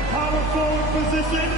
the power forward position,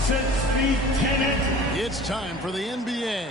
6 feet 10 inches. It's time for the NBA,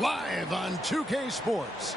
live on 2K Sports.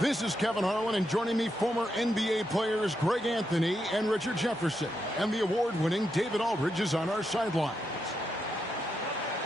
This is Kevin Harlan, and joining me, former NBA players Greg Anthony and Richard Jefferson. And the award-winning David Aldridge is on our sidelines.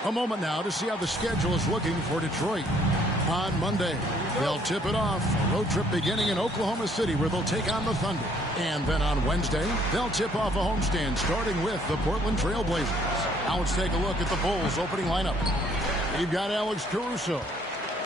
A moment now to see how the schedule is looking for Detroit. On Monday, they'll tip it off. A road trip beginning in Oklahoma City, where they'll take on the Thunder. And then on Wednesday, they'll tip off a homestand, starting with the Portland Trail Blazers. Now let's take a look at the Bulls' opening lineup. We've got Alex Caruso.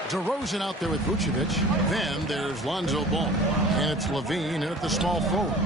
DeRozan out there with Vucevic. Then there's Lonzo Ball. And it's Levine in at the small forward.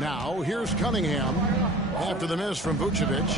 Now, here's Cunningham after the miss from Vucevic.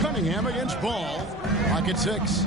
Cunningham against Ball. Pocket 6.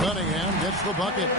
Cunningham gets the bucket.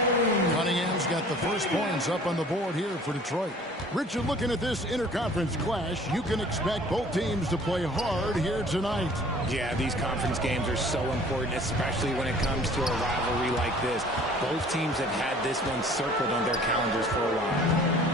Cunningham's got the first points up on the board here for Detroit. Richard, looking at this interconference clash, you can expect both teams to play hard here tonight. Yeah, these conference games are so important, especially when it comes to a rivalry like this. Both teams have had this one circled on their calendars for a while.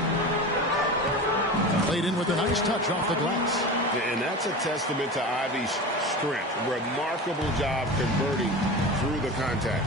Played in with a nice touch off the glass. And that's a testament to Ivy's strength. Remarkable job converting through the contact.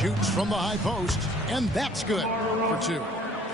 Shoots from the high post, and that's good for 2.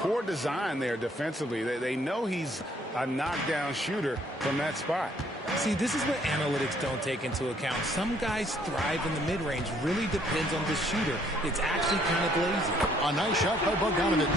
Poor design there defensively. They know he's a knockdown shooter from that spot. See, this is what analytics don't take into account. Some guys thrive in the mid-range. Really depends on the shooter. It's actually kind of lazy. A nice shot by Bogdanovic.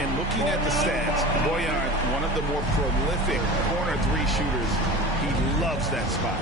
And looking at the stats, Bojan, one of the more prolific corner 3 shooters. He loves that spot.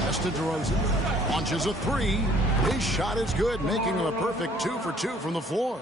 Pass to DeRozan. Launches a 3. His shot is good, making him a perfect 2 for 2 from the floor.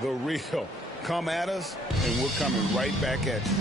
The real. Come at us, and we're coming right back at you.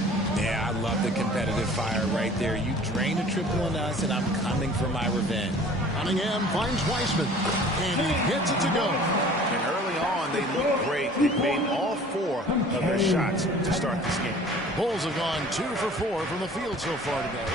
Yeah, I love the competitive fire right there. You drain a triple on us, and I'm coming for my revenge. Cunningham finds Weissman, and he hits it to go. And early on, they looked great. They made all 4 of their shots to start this game. Bulls have gone 2 for 4 from the field so far today.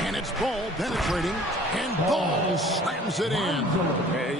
And it's Ball penetrating, and Ball slams it in.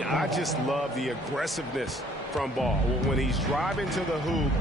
I just love the aggressiveness from Ball. When he's driving to the hoop,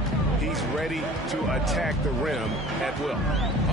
he's ready to attack the rim at will.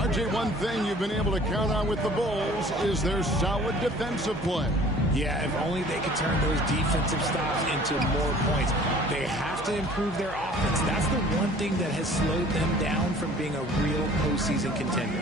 RJ, one thing you've been able to count on with the Bulls is their solid defensive play. Yeah, if only they could turn those defensive stops into more points. They have to improve their offense. That's the one thing that has slowed them down from being a real postseason contender.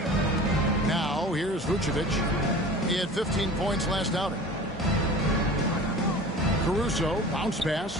Now, here's Vucevic. He had 15 points last outing. Caruso, bounce pass.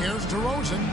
Here's DeRozan.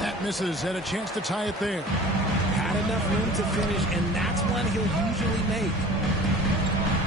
That misses. Had a chance to tie it there. Had enough room to finish, and that's one he'll usually make.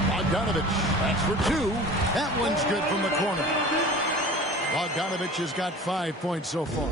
Bogdanovic, that's for 2. That one's good from the corner. Bogdanovic has got 5 points so far.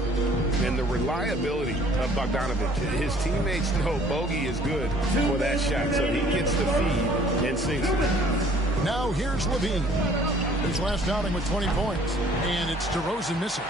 And the reliability of Bogdanovic. His teammates know Bogey is good for that shot, so he gets the feed and sinks it. Now here's Levine. His last outing with 20 points. And it's DeRozan missing.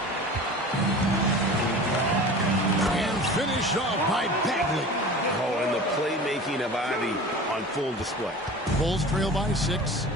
And finished off by Bagley. Oh, and the playmaking of Ivy on full display. Bulls trail by 6.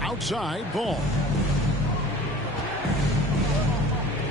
Outside, Ball.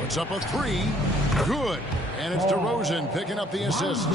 Puts up a 3. Good. And it's DeRozan picking up the assist.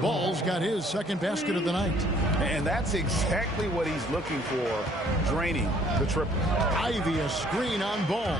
Ball's got his second basket of the night. And that's exactly what he's looking for, draining the triple. Ivy, a screen on Ball.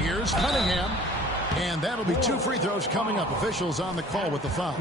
Here's Cunningham. And that'll be 2 free throws coming up. Officials on the call with the foul.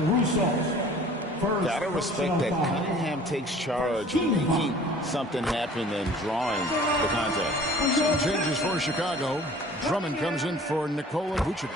Gotta respect that Cunningham takes charge, making something happen and drawing the contact. Some changes for Chicago. Drummond comes in for Nikola Vucevic.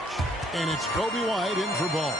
And it's Kobe White in for Ball.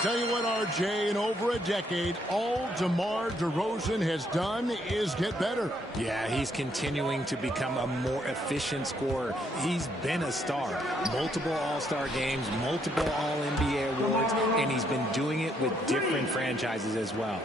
Tell you what, RJ, in over a decade, all DeMar DeRozan has done is get better. Yeah, he's continuing to become a more efficient scorer. He's been a star. Multiple All-Star games, multiple All-NBA awards, and he's been doing it with different franchises as well.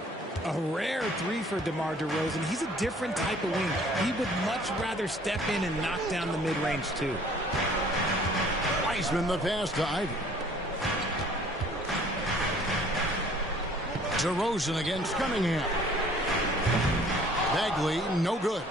A rare 3 for DeMar DeRozan. He's a different type of wing. He would much rather step in and knock down the mid-range, too. Weissman the pass to Ivy. DeRozan against Cunningham. Bagley, no good.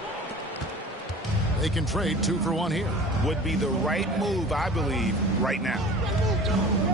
They can trade 2 for 1 here. Would be the right move, I believe, right now.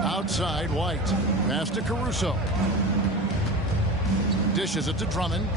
Outside, White. Pass to Caruso. Dishes it to Drummond.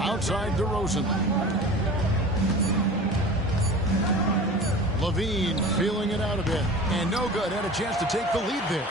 Outside DeRozan. Levine feeling it out a bit. And no good. Had a chance to take the lead there.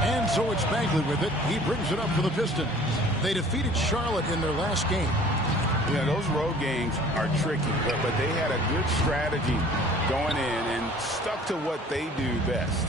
And so it's Bagley with it. He brings it up for the Pistons. They defeated Charlotte in their last game. Yeah, those road games are tricky, but they had a good strategy going in and stuck to what they do best.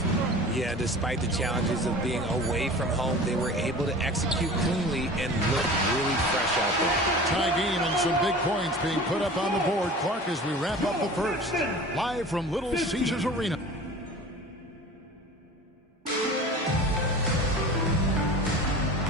Yeah, despite the challenges of being away from home, they were able to execute cleanly and look really fresh out there. Tie game and some big points being put up on the board. Clark, as we wrap up the first. Live from Little Caesars Arena.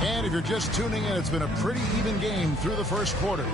And if you're just tuning in, it's been a pretty even game through the first quarter.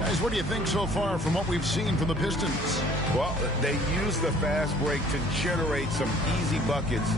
Guys, what do you think so far from what we've seen from the Pistons? Well, they used the fast break to generate some easy buckets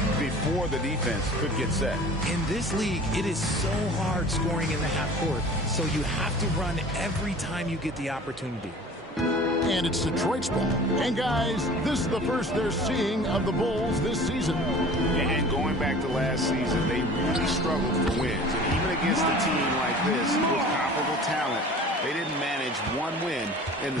before the defense could get set. In this league, it is so hard scoring in the half court, so you have to run every time you get the opportunity. And it's Detroit's ball. And guys, this is the first they're seeing of the Bulls this season. And going back to last season, they really struggled for wins. And even against a team like this with comparable talent, they didn't manage one win in the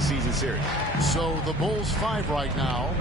season series. So the Bulls 5 right now.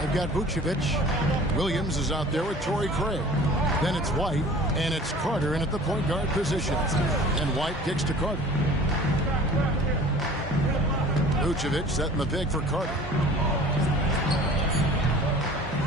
They've got Vucevic. Williams is out there with Torrey Craig. Then it's White, and it's Carter in at the point guard position. And White kicks to Carter. Vucevic setting the pick for Carter.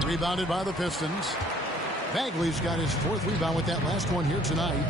Rebounded by the Pistons. Bagley's got his 4th rebound with that last one here tonight.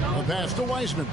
A pass to Wiseman.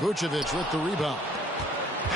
Vucevic with the rebound.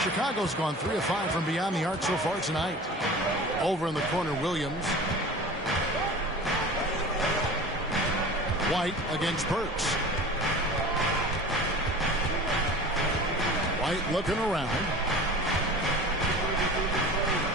Chicago's gone 3 of 5 from beyond the arc so far tonight. Over in the corner, Williams. White against Burks. White looking around.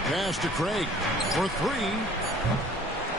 Pass to Craig for 3.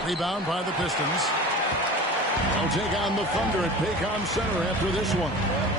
Rebound by the Pistons. They'll take on the Thunder at Paycom Center after this one.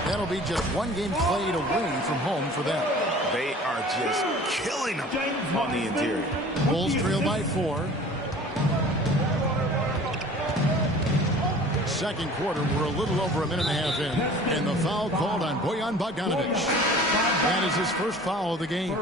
That'll be just 1 game played away from home for them. They are just killing them on the interior. Bulls trail by 4. Second quarter, we're a little over a minute and a half in. And the foul called on Bojan Bogdanovic. That is his first foul of the game.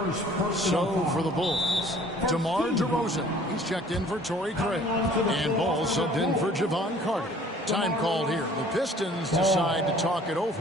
So for the Bulls, DeMar DeRozan. He's checked in for Torrey Craig. And Ball subbed in for Javon Carter. Time called here. The Pistons decide to talk it over.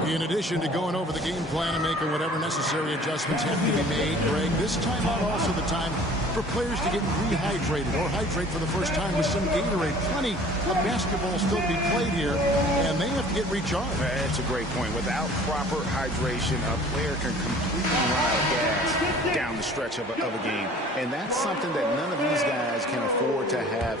In addition to going over the game plan and making whatever necessary adjustments have to be made, Greg, this timeout also the time for players to get rehydrated or hydrate for the first time with some Gatorade. Plenty of basketball still to be played here, and they have to get recharged. That's a great point. Without proper hydration, a player can completely run out of gas down the stretch of a game. And that's something that none of these guys can afford to have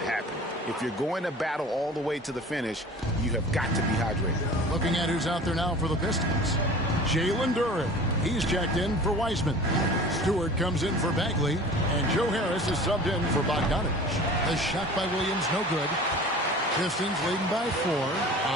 happen. If you're going to battle all the way to the finish, you have got to be hydrated. Looking at who's out there now for the Pistons. Jalen Duren. He's checked in for Wiseman. Stewart comes in for Bagley. And Joe Harris is subbed in for Bogdanovic. The shot by Williams, no good. Pistons leading by 4.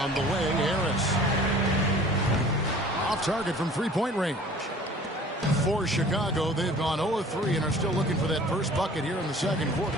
On the way, Harris. Off target from 3-point range. For Chicago, they've gone 0-3 and are still looking for that first bucket here in the second quarter.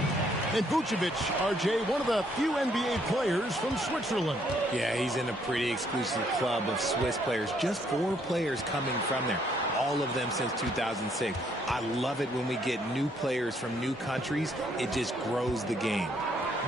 And Vucevic, RJ, one of the few NBA players from Switzerland. Yeah, he's in a pretty exclusive club of Swiss players. Just 4 players coming from there. All of them since 2006. I love it when we get new players from new countries. It just grows the game.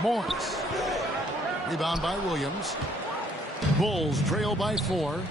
Morris. Rebound by Williams. Bulls trail by 4.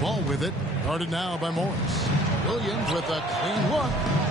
Ball with it. Guarded now by Morris. Williams with a clean look.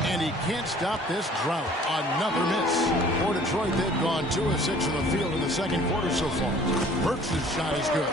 And he can't stop this drought. Another miss. For Detroit, they've gone 2 of 6 from the field in the second quarter so far. Burks' shot is good.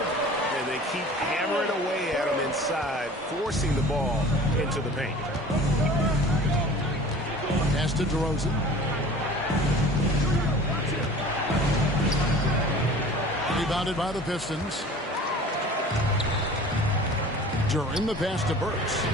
And they keep hammering away at him inside, forcing the ball into the paint. Pass to DeRozan. Rebounded by the Pistons. During the pass to Burks.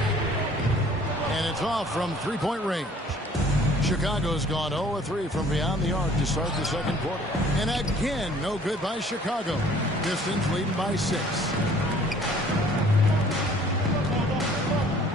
And it's off from 3-point range. Chicago's gone 0-3 from beyond the arc to start the second quarter. And again, no good by Chicago. Pistons leading by 6.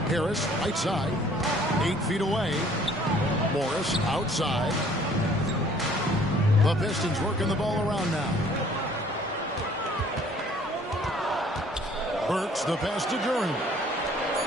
Harris, right side. 8 feet away. Morris, outside. The Pistons working the ball around now. Burks, the pass to Duran.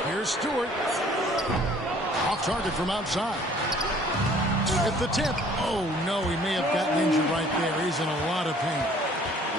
Here's Stewart. Off target from outside. At the tip. Oh, no, he may have gotten injured right there. He's in a lot of pain.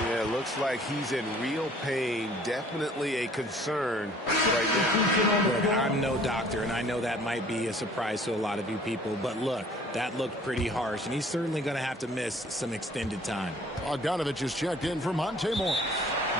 Yeah, looks like he's in real pain. Definitely a concern right now. Look, I'm no doctor, and I know that might be a surprise to a lot of you people, but look, that looked pretty harsh, and he's certainly going to have to miss some extended time. Bogdanovich is checked in for Monte Morris.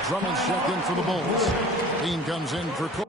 Drummond's checked in for the Bulls. Dean comes in for Cole.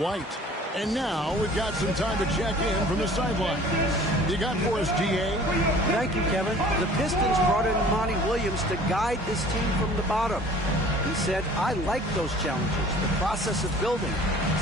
White. And now we've got some time to check in from the sideline. You got for us, DA? Thank you, Kevin. The Pistons brought in Monty Williams to guide this team from the bottom. He said, I like those challenges, the process of building,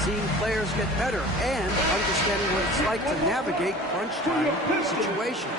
seeing players get better, and understanding what it's like to navigate crunch time situations.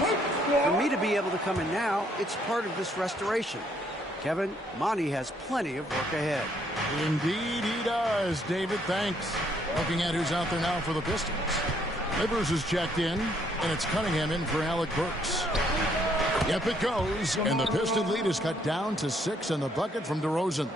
For me to be able to come in now, it's part of this restoration. Kevin, Monty has plenty of work ahead. Indeed he does, David. Thanks. Looking at who's out there now for the Pistons. Livers is checked in, and it's Cunningham in for Alec Burks. Yep, it goes, and the Piston lead is cut down to 6 and the bucket from DeRozan.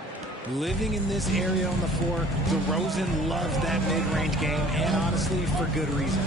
Living in this area on the floor, DeRozan loves that mid-range game, and honestly, for good reason.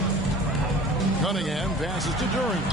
Cunningham passes to Duran.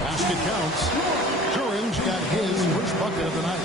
Basket counts. Duran's got his first bucket of the night.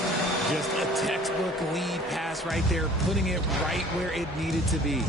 Just a textbook lead pass right there, putting it right where it needed to be.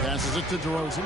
Passes it to DeRozan.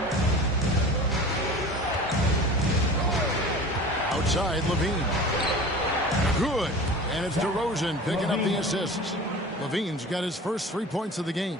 Outside, Levine. Good. And it's DeRozan picking up the assists. Levine's got his first 3 points of the game.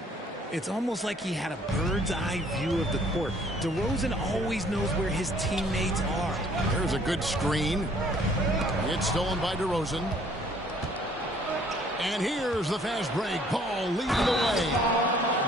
It's almost like he had a bird's eye view of the court. DeRozan always knows where his teammates are. There's a good screen. It's stolen by DeRozan. And here's the fast break. Paul leading the way.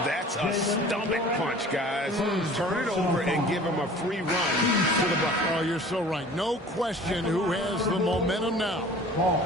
That's a stomach punch, guys. Turn it over and give him a free run to the bucket. Oh, you're so right. No question who has the momentum now.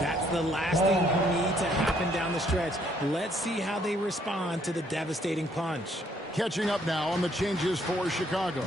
That's the last thing you need to happen down the stretch. Let's see how they respond to the devastating punch. Catching up now on the changes for Chicago.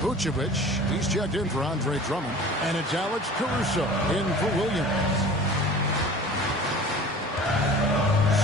Vucevic, he's checked in for Andre Drummond. And it's Alex Caruso in for Williams.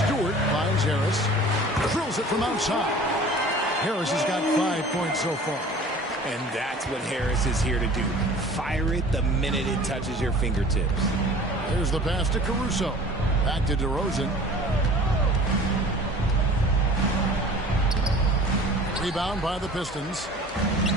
Stewart finds Harris. Drills it from outside. Harris has got 5 points so far. And that's what Harris is here to do. Fire it the minute it touches your fingertips. Here's the pass to Caruso. Back to DeRozan. Rebound by the Pistons.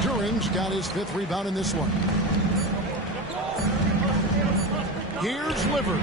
Duran's got his 5th rebound in this one. Here's Liver.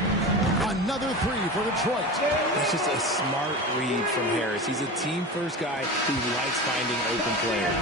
Another 3 for Detroit. That's just a smart read from Harris. He's a team-first guy who likes finding open players.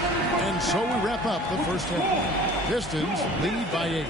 And so we wrap up the first half. Pistons lead by 8.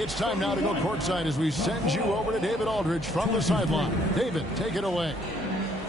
It's time now to go courtside as we send you over to David Aldridge from the sideline. David, take it away.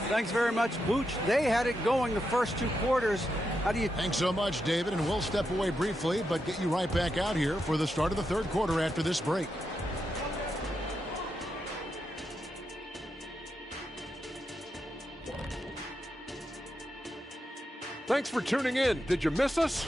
Thanks very much, Booch. They had it going the first 2 quarters. How do you... Thanks so much, David, and we'll step away briefly, but get you right back out here for the start of the third quarter after this break. Thanks for tuning in. Did you miss us?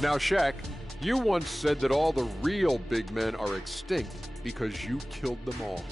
Now, Shaq, you once said that all the real big men are extinct because you killed them all.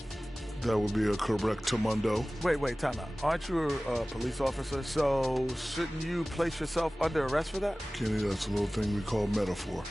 That would be a correctamundo. Wait, time out. Aren't you a police officer? So shouldn't you place yourself under arrest for that? Kenny, that's a little thing we call metaphor.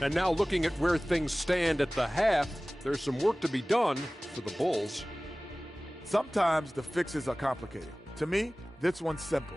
And now looking at where things stand at the half, there's some work to be done for the Bulls. Sometimes the fixes are complicated. To me, this one's simple.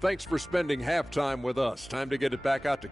Thanks for spending halftime with us. Time to get it back out to...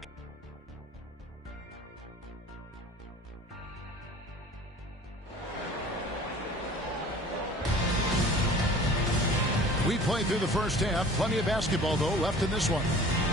We've play through the first half. Plenty of basketball, though, left in this one.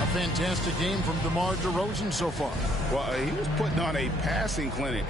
A fantastic game from DeMar DeRozan so far. Well, he was putting on a passing clinic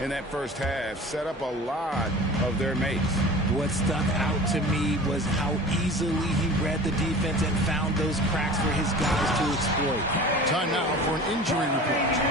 in that first half, set up a lot of their mates. What stuck out to me was how easily he read the defense and found those cracks for his guys to exploit. Time now for an injury report.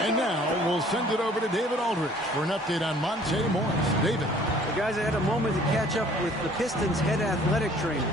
And now we'll send it over to David Aldridge for an update on Monte Morris. David. Guys, I had a moment to catch up with the Pistons head athletic trainer.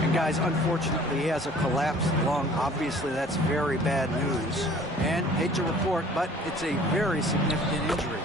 And guys, unfortunately, he has a collapsed lung. Obviously, that's very bad news. And hate to report, but it's a very significant injury.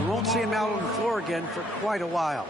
We won't see him out on the floor again for quite a while.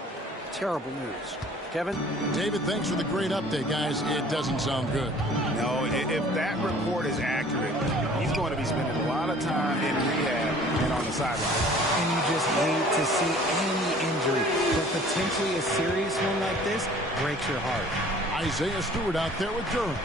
Terrible news. Kevin? David, thanks for the great update, guys. It doesn't sound good. No, if that report is accurate, he's going to be spending a lot of time in rehab and on the sideline. And you just hate to see any injury, but potentially a serious one like this breaks your heart. Isaiah Stewart out there with Durham.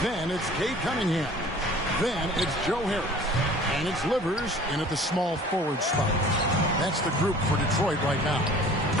Then it's Cade Cunningham. Then it's Joe Harris. And it's Livers in at the small forward spot. That's the group for Detroit right now.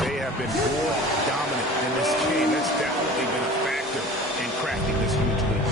They have been more dominant in this game. That's definitely been a factor in crafting this huge lead.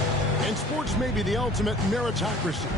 And sports may be the ultimate meritocracy.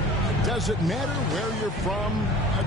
Does it matter where you're from,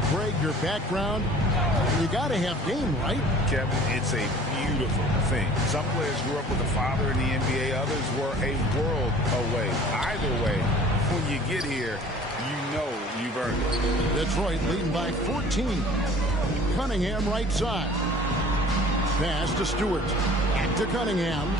Greg, your background? You got to have game, right? Kevin, it's a beautiful thing. Some players grew up with a father in the NBA. Others were a world away. Either way, when you get here, you know you've earned it. Detroit leading by 14. Cunningham right side. Pass to Stewart. Back to Cunningham.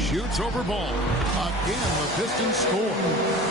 Shoots over ball. Again, the Pistons score.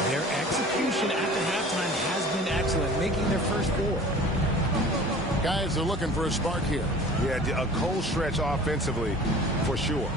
Their execution at the halftime has been excellent, making their first 4. Guys are looking for a spark here. Yeah, a cold stretch offensively, for sure.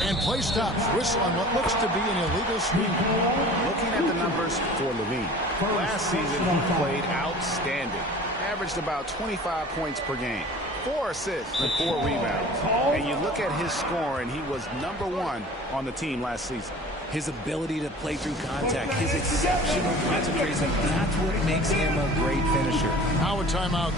And play stops. Whistle on what looks to be an illegal sweep. Looking at the numbers for Levine. Last season, he played outstanding. Averaged about 25 points per game. 4 assists and 4 rebounds. And you look at his score, and he was #1 on the team last season. His ability to play through contact, his exceptional concentration, that's what makes him a great finisher. Now a timeout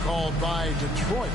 called by Detroit.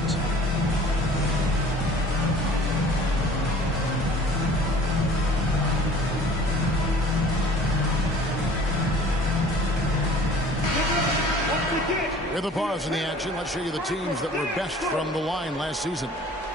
With a pause in the action, let's show you the teams that were best from the line last season.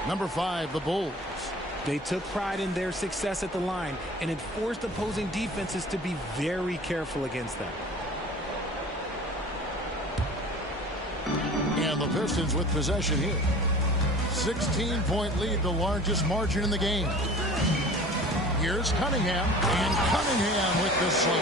Number 5, the Bulls. They took pride in their success at the line, and it forced opposing defenses to be very careful against them. And the Pistons with possession here. 16-point lead, the largest margin in the game. Here's Cunningham, and Cunningham with the slam.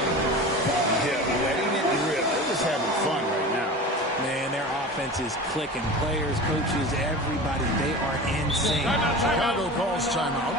Yeah, letting it rip. They're just having fun right now. Man, their offense is clicking. Players, coaches, everybody, they are insane. Chicago calls timeout.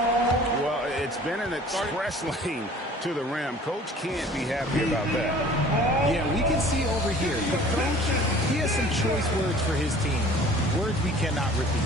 Well, it's been an express lane to the rim. Coach can't be happy about that. Yeah, we can see over here. The coach, he has some choice words for his team. Words we cannot repeat.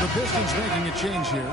The Pistons making a change here.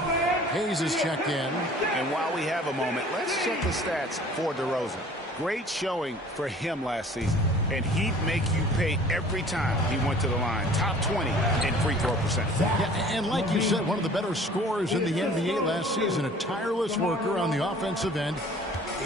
Hayes is checked in. And while we have a moment, let's check the stats for DeRozan. Great showing for him last season. And he'd make you pay every time he went to the line. Top 20 in free throw percentage. Yeah, and like you said, one of the better scorers in the NBA last season. A tireless worker on the offensive end.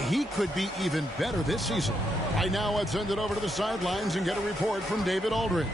He could be even better this season. Right now, let's send it over to the sidelines and get a report from David Aldridge.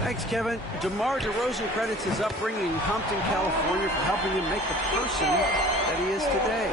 Thanks, Kevin. DeMar DeRozan credits his upbringing in Compton, California for helping him make the person that he is today.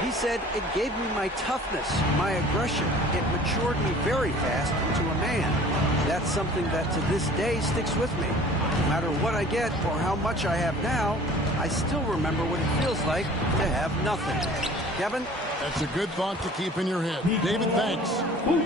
He said, "It gave me my toughness, my aggression. It matured me very fast into a man. That's something that to this day sticks with me. No matter what I get or how much I have now, I still remember what it feels like to have nothing." Kevin? That's a good thought to keep in your head. David, thanks.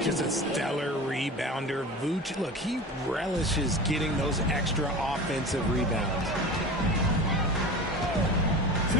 Just a stellar rebounder. Vooch, look, he relishes getting those extra offensive rebounds.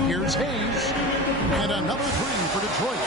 Here's Hayes. And another 3 for Detroit.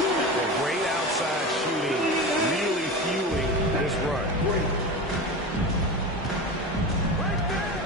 Great outside shooting, really fueling this run.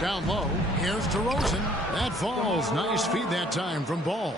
Down low, here's DeRozan. That falls. Nice feed that time from Ball.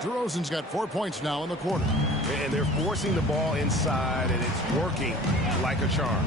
DeRozan's got 4 points now in the quarter. And they're forcing the ball inside, and it's working like a charm.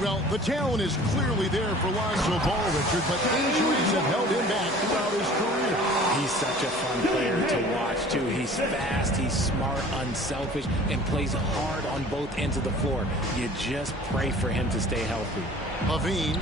Well, the talent is clearly there for Lonzo Ball, Richard, but injuries have held him back throughout his career. He's such a fun player to watch, too. He's fast, he's smart, unselfish, and plays hard on both ends of the floor. You just pray for him to stay healthy. Levine,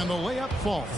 and the layup falls.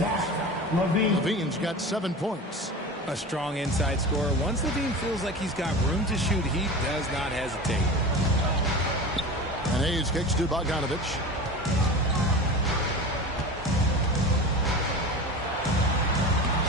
Levine's got 7 points. A strong inside scorer. Once Levine feels like he's got room to shoot, he does not hesitate. And Hayes kicks to Bogdanovich.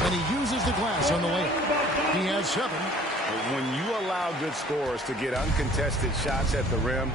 And he uses the glass on the layup. He has 7. When you allow good scorers to get uncontested shots at the rim,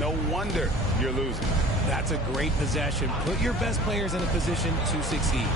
no wonder you're losing. That's a great possession. Put your best players in a position to succeed.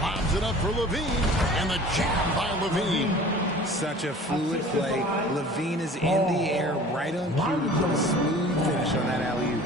Lobs it up for Levine, and the jam by Levine. Such a fluid play. Levine is in the air, right on cue to put a smooth finish on that alley-oop.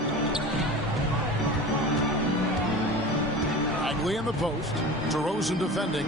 Bagley in the post. DeRozan defending.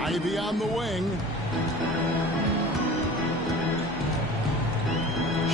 Ivy on the wing.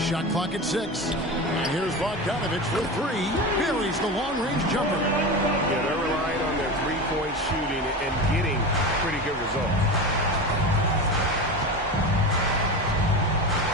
Shot clock at 6. And here's Bogdanovich for 3. Buries the long-range jumper. Yeah, they're relying on their three-point shooting and getting pretty good results.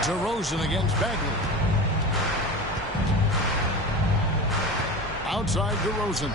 DeRozan against Bagley. Outside DeRozan.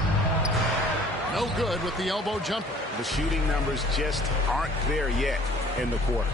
No good with the elbow jumper. The shooting numbers just aren't there yet in the quarter.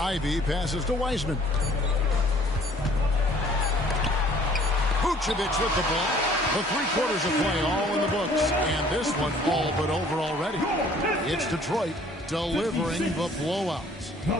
Ivy passes to Wiseman. Vucevic with the ball. The 3 quarters of play all in the books. And this one all but over already. It's Detroit delivering the blowout.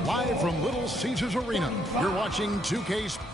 Live from Little Caesars Arena, you're watching 2K Sports.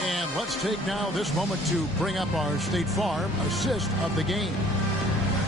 And let's take now this moment to bring up our State Farm assist of the game.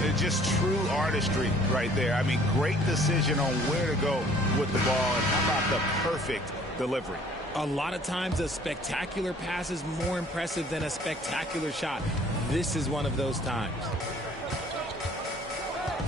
It's just true artistry right there. I mean, great decision on where to go with the ball, and how about the perfect delivery. A lot of times a spectacular pass is more impressive than a spectacular shot. This is one of those times.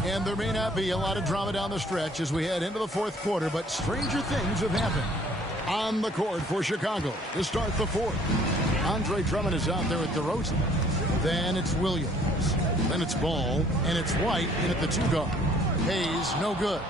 And there may not be a lot of drama down the stretch as we head into the 4th quarter, but stranger things have happened. On the court for Chicago to start the 4th. Andre Drummond is out there at DeRozan. Then it's Williams. Then it's Ball. And it's White in at the 2 guard. Hayes, no good.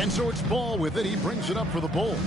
And so it's Ball with it. He brings it up for the Bulls.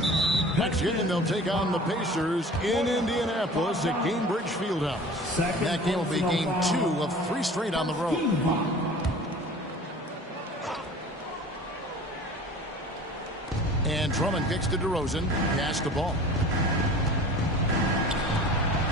Next game, they'll take on the Pacers in Indianapolis at Gainbridge Fieldhouse. That game will be game 2 of 3 straight on the road. And Drummond kicks to DeRozan. Pass the ball.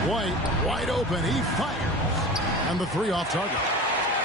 White, wide open. He fires. And the 3 off target.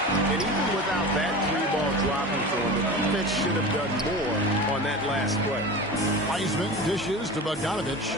And even without that 3-ball dropping for him, the defense should have done more on that last play. Wiseman dishes to Bogdanovich.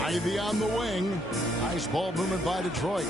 Ivy on the wing. Nice ball movement by Detroit.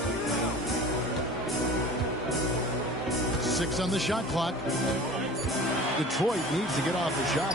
6 on the shot clock. Detroit needs to get off the shot.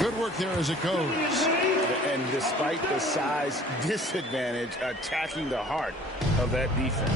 Good work there as it goes. And despite the size disadvantage, attacking the heart of that defense.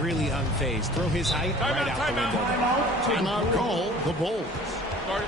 Really unfazed. Throw his height right out the window. Timeout call, the Bulls.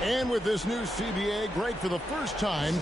And with this new CBA, Greg, for the first time,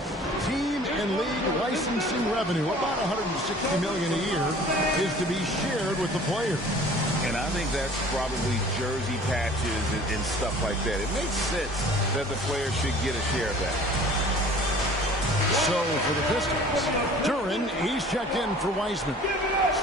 team and league licensing revenue, about $160 million a year, is to be shared with the players. And I think that's probably jersey patches and stuff like that. It makes sense that the players should get a share of that. So for the Pistons, Duran, he's checked in for Wiseman.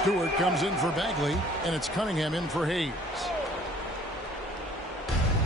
Stewart comes in for Bagley, and it's Cunningham in for Hayes.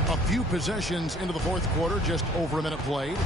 A few possessions into the 4th quarter, just over a minute played.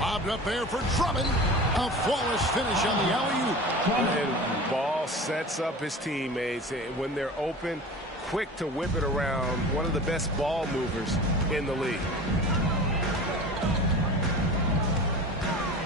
Bobbed up there for Drummond. A flawless finish on the alley-oop. And Ball sets up his teammates when they're open, quick to whip it around. One of the best ball movers in the league.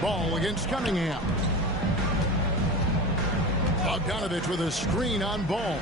Ball against Cunningham. Bogdanovich with a screen on Ball.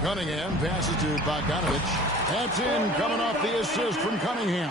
Cunningham passes to Bogdanovich. That's in, coming off the assist from Cunningham.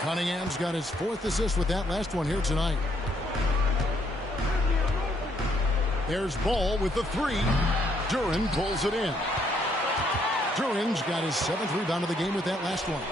Cunningham's got his 4th assist with that last one here tonight. There's Ball with the 3. Duran pulls it in. Duran's got his 7th rebound of the game with that last one.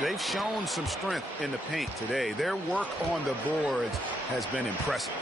they've shown some strength in the paint today. Their work on the boards has been impressive.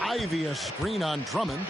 Ivy a screen on Drummond.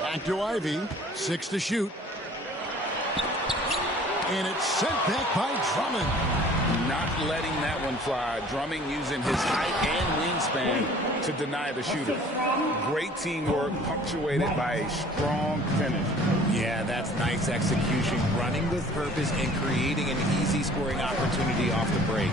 Back to Ivy. 6 to shoot. And it's sent back by Drummond. Not letting that one fly. Drummond using his height and wingspan to deny the shooter. Great teamwork, punctuated by a strong finish. Yeah, that's nice execution. Running with purpose and creating an easy scoring opportunity off the break.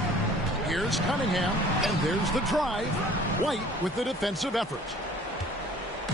Here's Cunningham, and there's the drive. White with the defensive effort.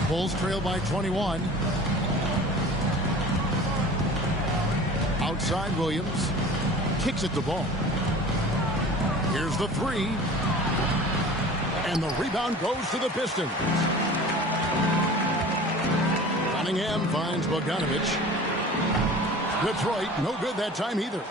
Bulls trail by 21. Outside Williams. Kicks it to Ball. Here's the 3. And the rebound goes to the Pistons. Cunningham finds Bogdanovich. Detroit, no good that time either.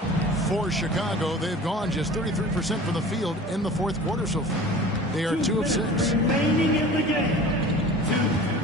For Chicago, they've gone just 33% for the field in the fourth quarter so far. They are 2 of 6. Remaining in the game.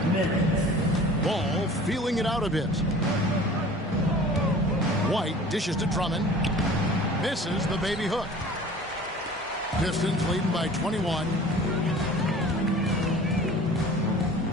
2 minutes. Ball feeling it out a bit. White dishes to Drummond. Misses the baby hook. Pistons leading by 21.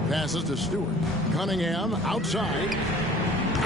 Passes to Stewart. Cunningham outside.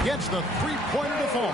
Gets the three-pointer to fall.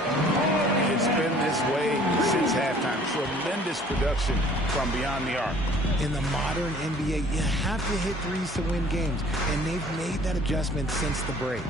It's been this way since halftime. Tremendous production from beyond the arc. In the modern NBA, you have to hit threes to win games, and they've made that adjustment since the break.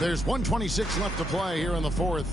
There's 1:26 left to play here in the fourth.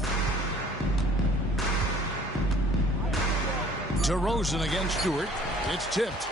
DeRozan against Stewart. It's tipped.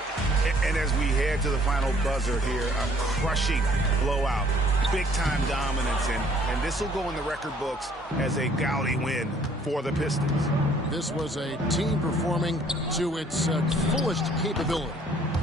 And as we head to the final buzzer here, a crushing blowout. Big-time dominance, and this will go in the record books as a gaudy win for the Pistons. This was a team performing to its fullest capability.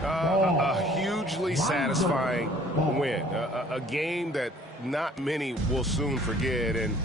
A hugely satisfying win. A game that not many will soon forget, and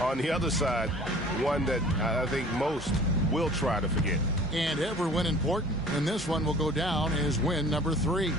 on the other side, one that I think most will try to forget. And every win important, and this one will go down as win number 3.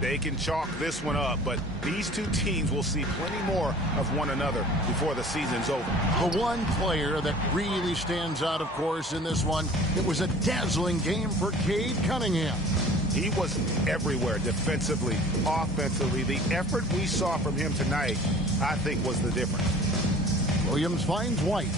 They can chalk this one up, but these two teams will see plenty more of one another before the season's over. The one player that really stands out, of course, in this one, it was a dazzling game for Cade Cunningham. He was everywhere defensively, offensively. The effort we saw from him tonight, I think, was the difference. Williams finds White.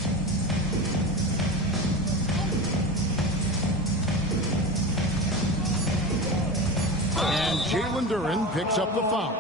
And Jalen Duren picks up the foul.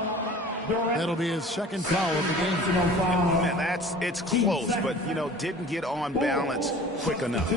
That'll be his second foul of the game. And it's close, but, didn't get on balance quick enough.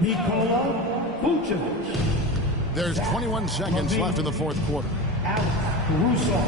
Nikola Vucevic. There's 21 seconds left in the fourth quarter. Alex Russo.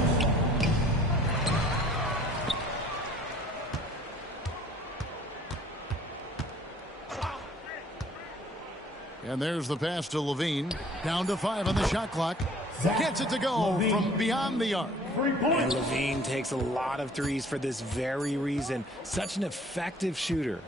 And there's the pass to Levine. Down to 5 on the shot clock. Gets it to go from beyond the arc. And Levine takes a lot of threes for this very reason. Such an effective shooter.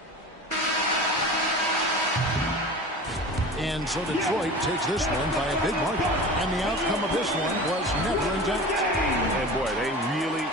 And so Detroit takes this one by a big margin. And the outcome of this one was never in doubt. And boy, they really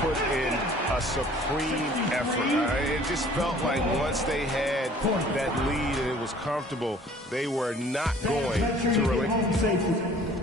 put in a supreme effort. It just felt like once they had that lead and it was comfortable, they were not going to relinquish.